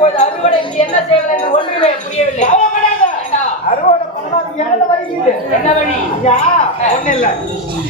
இப்போது அறுவடைக்கு என்ன செய்வது என்று ஒன்றுமே புரியவில்லை. அறுவடை பண்ணாது என்ன வழி? என்ன வழி? ஒண்ணு இல்ல,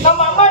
நம்ம அம்மா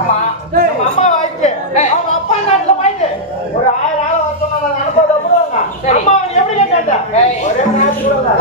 ஆமா நம்ம அம்மா வாய்க்கு அவங்க அப்பா நாட்டுல வாய்க்கு ஒரு 1000 ஆளை வச்சோம்னா அனுப்பதை விடுவாங்க. அம்மா எப்படி கேட்டாங்க?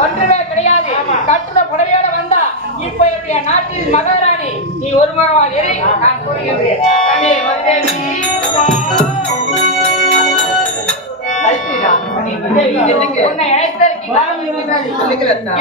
ஒன்றுமே கிடையாது. கட்டுன புடவையோட வந்தா இப்ப என்னுடைய நாட்டில் மகாராணி நீ ஒரு மகவான் எரி நான் கூறுகின்றேன்.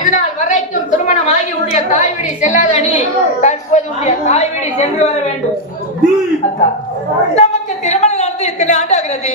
இதனால் வரைக்கும் திருமணமாகி உடைய தாய் வீடு செல்லாத நீ தற்போது உடைய தாய் வீடு சென்று வர வேண்டும். நமக்கு திருமணம் நடந்து இத்தனை ஆண்டாகிறது,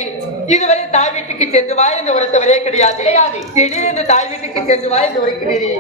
இதுவரை தாய் வீட்டுக்கு சென்று வா என்று உரைத்தவரே கிடையாது. திடீர்னு தாய் வீட்டுக்கு சென்று வா என்று உரைக்கிறீரே,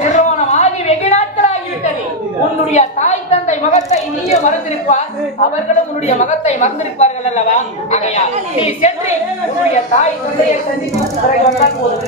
திருமணமாகி வெகு நாட்கள் ஆகிவிட்டது. உன்னுடைய தாய் தந்தை மகத்தை நீயே மறந்திருப்பார், அவர்களும் உன்னுடைய மகத்தை மறந்திருப்பார்கள் அல்லவா? ஆகையா நீ சென்று உன்னுடைய தாய் தந்தையை சந்தித்து பிறகு வந்தால் போதும்.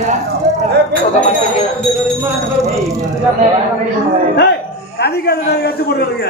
வச்சு போடுறீங்க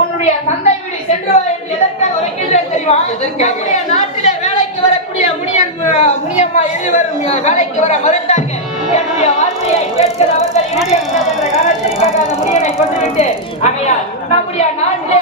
உன்னுடைய தந்தை வீடு சென்று என்று எதற்காக உரைக்கின்றேன் தெரியுமா? நம்முடைய நாட்டிலே வேலைக்கு வரக்கூடிய முனியம்மா இருவரும் வேலைக்கு வர மறுத்தார்கள். என்னுடைய வார்த்தையை கேட்கிற அவர்கள் என்ற காரணத்திற்காக அந்த முனியனை கொண்டுவிட்டு ஆகையால் நம்முடைய நாட்டிலே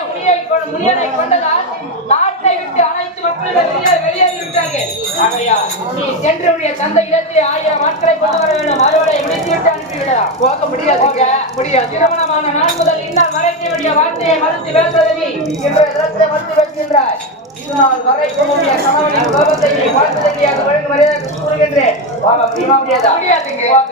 முனியனை கொண்டதால் நாட்டை விட்டு அனைத்து மக்களும் வெளியேறிவிட்டார்கள். ஆகையால் நீ சென்று உடைய தந்தை இடத்தை 1000 ஆட்களை கொண்டு வர வேண்டும். அறுவடை முடித்துவிட்டு அனுப்பிவிடலாம். போக முடியாது. திருமணமான நாள் முதல் இன்னும் மறைத்தினுடைய வார்த்தையை மறுத்து பேசுவதை என்ற இடத்தை மறுத்து வைக்கின்றார். இதனால் வரைக்கும் உடைய கணவனின் கோபத்தை நீ பார்த்ததை அது வழங்கு மரியாதை கூறுகின்றேன். வாங்க முடியாதா? முடியாதுங்க.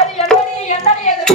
அது என்னடி அது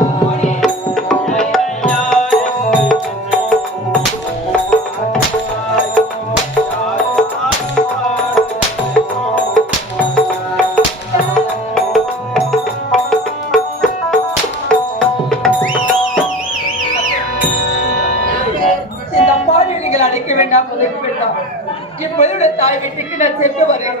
தாய் வீட்டுக்கு நான் சென்று வருகிறேன்.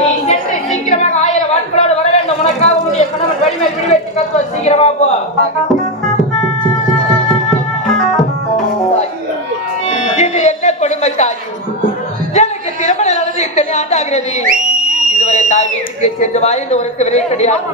நீ சென்று சீக்கிரமாக 1000 வாட்களோடு வர வேண்டும். உனக்காக உன்னுடைய கணவன் வழிமேல் விடுவித்து கத்துவ சீக்கிரமா போ. இது என்ன கொடுமை தாய்? எனக்கு திருமணம் நடந்து இத்தனை ஆண்டாகிறது. இதுவரை தாய் வீட்டுக்கு சென்று வா என்று உரைத்தவரே கிடையாது.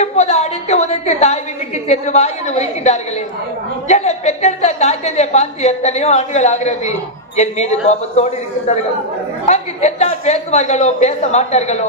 இப்போது அடித்து உதற்கு தாய் வீட்டுக்கு சென்று வா என்று உரைக்கின்றார்களே. என்னை பெற்றெடுத்த தாய் தந்தையை பார்த்து எத்தனையோ ஆண்டுகள் ஆகிறது. என் மீது கோபத்தோடு இருக்கின்றார்கள். அங்கு சென்றால் பேசுவார்களோ பேச மாட்டார்களோ,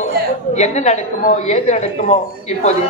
என்ன நடக்குமோ ஏது நடக்குமோ. இப்போது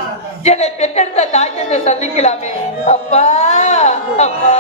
என்னை பெற்றெடுத்த தாய் தந்தை சந்திக்கலாமே. அப்பா அப்பா,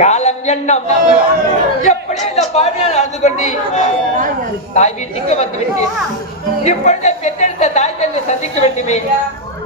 காலம் எண்ணம் எப்படி இந்த பாடியால் நடந்து கொண்டு தாய் வீட்டுக்கு வந்து விட்டேன். இப்பொழுது பெற்றெடுத்த தாய் தந்தை சந்திக்க வேண்டுமே.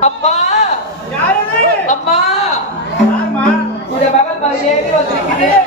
அப்பா அம்மா, இந்த மகள் மகேவி வந்திருக்கிறேன்.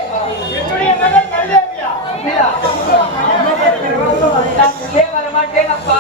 என்னுடைய மகள் கல்யாணியா? நான் உள்ளே வரமாட்டேன் அப்பா.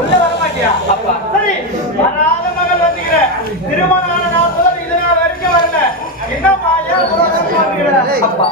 உள்ள வரமாட்டியா? அப்பா சரி, வராத மகள் வந்துக்கிற திருமணம் ஆன நாள் முதல் இது நாள் வரைக்கும் வரல. என்னம்மா ஏன் அப்பா,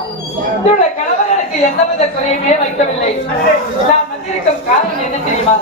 என்னுடைய கணவர் எனக்கு எந்தவித குறையுமே வைக்கவில்லை. நான் வந்திருக்கும் காரணம் என்ன தெரியுமா?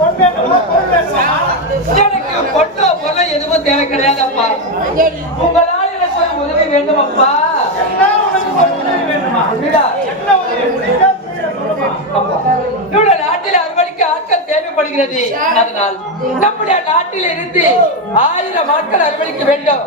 பொண்ணு வேணுமா பொருள் வேணுமா? எனக்கு பொண்ணோ பொண்ணோ எதுவும் தேவை கிடையாது அப்பா. உங்களால் எனக்கு ஒரு உதவி வேண்டும் அப்பா. என்ன உனக்கு ஒரு உதவி வேணுமா? இல்லடா. என்ன உதவி? முடிஞ்சா சொல்லுமா? நம்முடைய நாட்டில் அறுவடைக்கு ஆட்கள் தேவைப்படுகிறது. அதனால் நம்முடைய நாட்டில் இருந்து 1000 ஆட்கள் அறுவடைக்க வேண்டும்.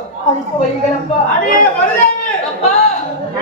அடியே மருதாவு, அப்பா,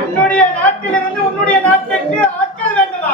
என்னுடைய நாட்டிலிருந்து உன்னுடைய நாட்டுக்கு ஆட்கள் வேண்டுமா?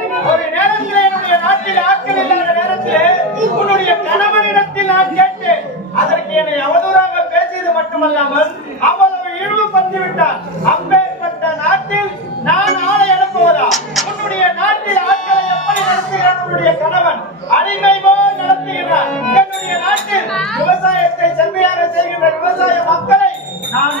ஒரு நேரத்தில் என்னுடைய நாட்டில் ஆட்கள் இல்லாத நேரத்தில் உன்னுடைய கணவனிடத்தில் நான் கேட்டேன். அதற்கு என்னை அவதூறாக பேசியது மட்டுமல்லாமல் அவ்வளவு இழிவுபடுத்தி விட்டார். அப்பேற்பட்ட நாட்டில் நான் ஆளை அனுப்புவதா? உன்னுடைய நாட்டில் ஆட்களை எப்படி நடத்துகிறான் உன்னுடைய கணவன்? அடிமை போல் நடத்துகிறார். என்னுடைய நாட்டில் விவசாயத்தை செம்மையாக செய்கின்ற விவசாய மக்களை நான்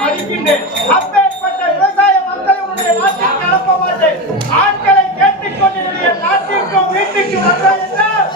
மதிக்கின்றேன். அப்பேற்பட்ட விவசாய மக்களை உன்னுடைய நாட்டிற்கு அனுப்ப மாட்டேன். ஆட்களை கேட்டுக்கொண்டு என்னுடைய நாட்டிற்கும் வீட்டுக்கும் வந்தால்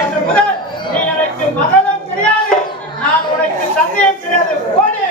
இன்று முதல் நீ எனக்கு மகளும் கிடையாது, நான் உனக்கு தந்தையும் கிடையாது. போடு.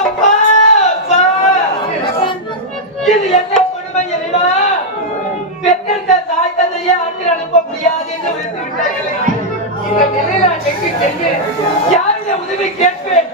அப்பா, அப்பா, இது என்ன கொடுமை தெரியுமா? பெற்றெடுத்த தாய் தந்தையை ஆட்கள் அனுப்ப முடியாது என்று விடுத்து விட்டார்களே. இந்த நிலையில் நான் எங்கு சென்று யாரிடம் உதவி கேட்பேன்?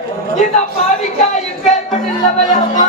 இந்த பாவிக்கா இப்பேற்பட்ட நிலைமை அம்மா.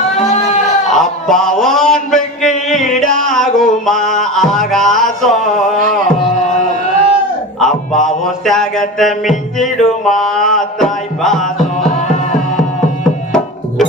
அப்பாவும் அன்புக்கு ஈடாகுமா ஆகாசம்? அப்பாவும் தியாகத்தை மிஞ்சிடுமா தாய் பாசம்?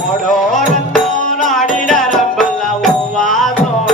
ஓடோடத்தோ நாடி நரம்பல்ல உன் வாசம்.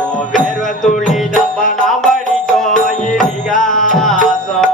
ஓ வேர்வ துளி தப்ப நாம் படிக்கோ இடிகாசம்.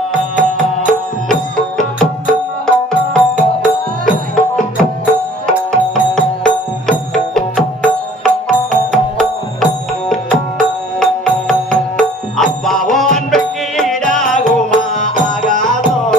அப்பாவும் அன்புக்கு ஈடாகுமா ஆகாசம்?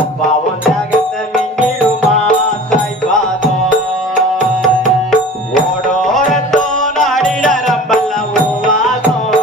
அப்பாவும் தியாகத்தை மிஞ்சிடுமா தாய் பாசம்? ஓடோரத்தோ நாடி நரம்பல்ல உன் வாசம்.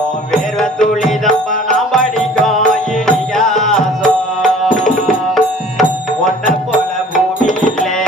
உன் வேர்வ துளி தப்ப நாம் படிக்கோ இடிகாசம். ஒன்ன போல பூமி இல்லை,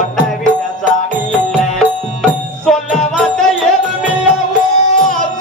ஒன்ன விட சாமி இல்லை. சொல்ல வார்த்தை ஏதுமில்லவோ,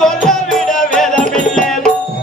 சொல்ல விட வேதமில்லை.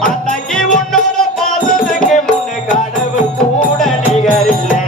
அன்னைக்கு உன்னோட பாசத்துக்கு முன்னே கடவுள் கூட நிகரில்லை.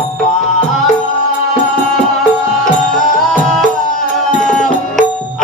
அப்பா,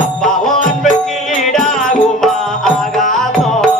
அப்பாவும் அன்புக்கு ஈடாகுமா ஆகாசம்?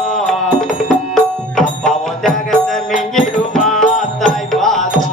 அப்பாவும் தியாகத்தை மிஞ்சிடுமா தாய் பாசம்?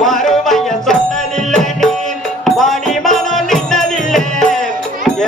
மறுமைய சொன்னதில்லை நீ, மணிமனம் நின்னதில்லை.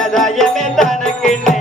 எதையுமே தனக்குன்னே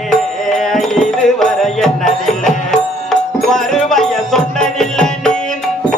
இதுவரை என்னதில்லை. மறுமைய சொன்னதில்லை நீ,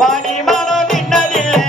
மணிமனம் நின்னதில்லை.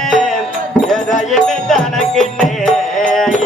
எதையுமே தனக்குன்னே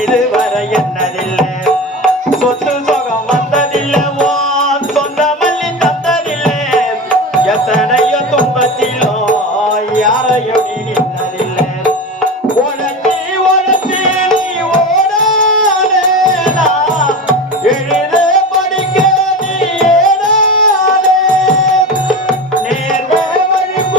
இதுவரை என்னதில்லை.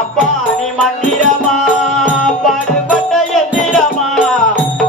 அப்பா நீ மந்திரமா பாடுபட்ட எந்திரமா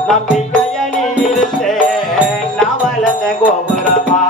நம்பிக்கைய நீ இருந்தே நான் வளர்ந்த கோபுரமா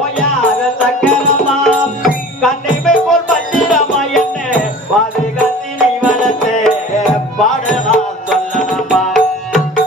ஓயாத சக்கரமா கண்ணைமை போல் பத்திரமா என்ன பாதுகாத்து நீ வளர்த்தே பாட நான் சொல்லணுமா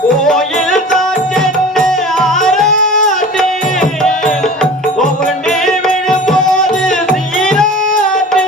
கோயில் சாற்றென்ன ஆராட்டி கோவண்டி விழும்போது சீராட்டி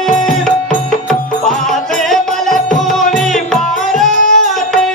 பாசே மலக்கூலி பாராட்டி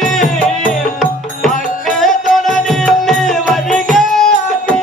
மக்களோட நின்று வழிகாட்டி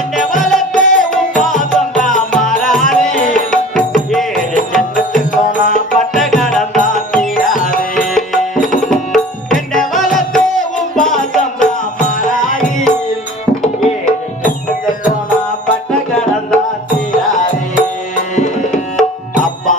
என்னை வளர்த்தே உன் பாதம் தான் மாறாதே ஏழு ஜென்மத்துக்கு நான் பட்ட கடன் தான் தீராதே என்னை வளர்த்தே உன் பாதம் தான் மாறாதே ஏழு ஜென்மத்துக்கு நான் பட்ட கடன் தான் தீராதே அப்பா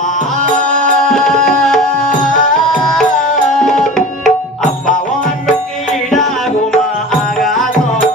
அப்பா உனக்கு ஈடாகுமா ஆகாதம்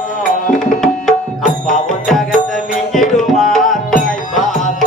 அப்பா உன் ஜகத்தை மிஞ்சிடுமா தாய் பாதம்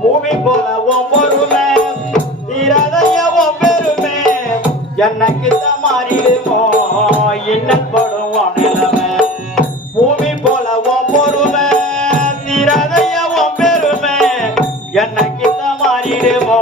பூமி போல உன் பொறுமை தீரதைய உன் பெருமை எனக்கு மாறிடுமோ இன்னல் படும் உன் நிலைமை பூமி போல உன் பொறுமை தீரதைய உன் பெருமை எனக்கு மாறிடுமோ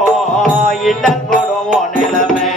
இன்னல் படும் உன் நிலைமை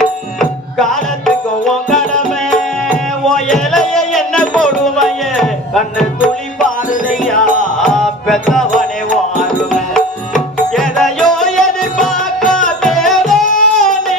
காலத்துக்கு உன் கடமை உன் இலைய என்ன கொடுமைய கண்ணு துளி பாடுதையா பெத்தவனே உன் அருமை எதையோ எதிர்பார்க்காதேதோ நீ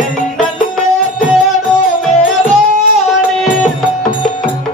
என் நன்மை தேடுமேதோ நீ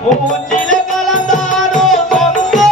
மூச்சில கலந்தாரோ சொந்தோ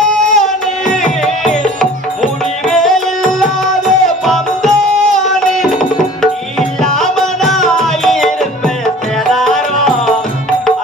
நீ முடிவே இல்லாத பந்தோ நீ இல்லாம நான் இருப்பேன் சேதாரோ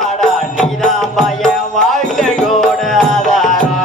அடா நீதான் பயம் வாழ்க்கையோட ஆதாரம்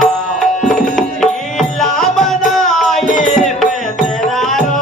இல்லாம நான் இருப்பேன் சேதாரோ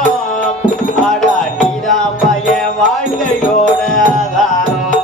அடா நீதான் பயம் வாழ்க்கையோட ஆதாரம்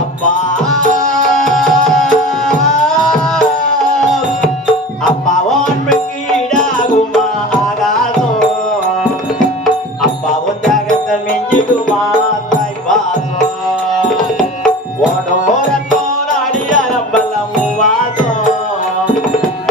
அப்பா அப்பா உனக்கு ஈடாகுமா ஆகாதம் அப்பா உன் ஜகத்தை மிஞ்சிடுமா தாய் பாசம் ஓடோரத்தோட அடியாரம்பலம் வாசம்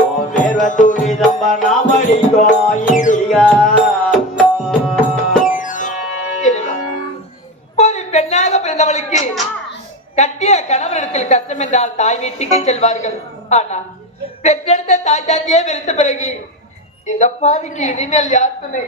ஓ வேர்வ துளி தம்ப நாம் அடிக்கும் இடிகா ஒரு பெண்ணாக பிறந்தவளுக்கு கட்டிய கணவனிடத்தில் கஷ்டம் என்றால் தாய் வீட்டுக்கு செல்வார்கள். ஆனா பெற்றெடுத்த தாய் தாத்தியே வெறுத்த பிறகு இந்த பாதிக்கு இனிமேல் யார் துணை?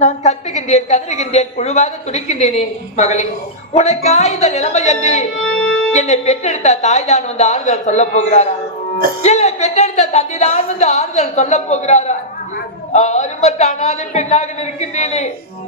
நான் கத்துகின்றேன், கதறுகின்றேன், புழுவாக துடிக்கின்றேனே. மகளே, உனக்கா இந்த நிலைமை என்று என்னை பெற்றெடுத்த தாய் தான் வந்து ஆறுதல் சொல்ல போகிறாரா? என்னை பெற்றெடுத்த தந்தை தான் வந்து ஆறுதல் சொல்ல போகிறாரா? ஆறுமற்ற அனாதை பெண்ணாக இருக்கின்றேனே,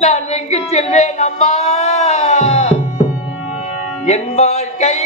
நான் எங்கு செல்வேன் அம்மா? என் வாழ்க்கை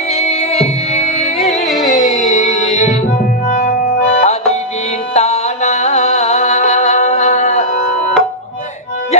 அதிவீன் தானா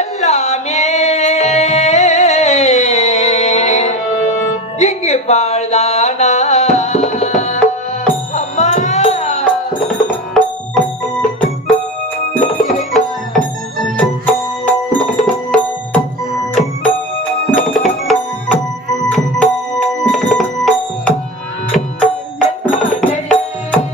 எல்லாமே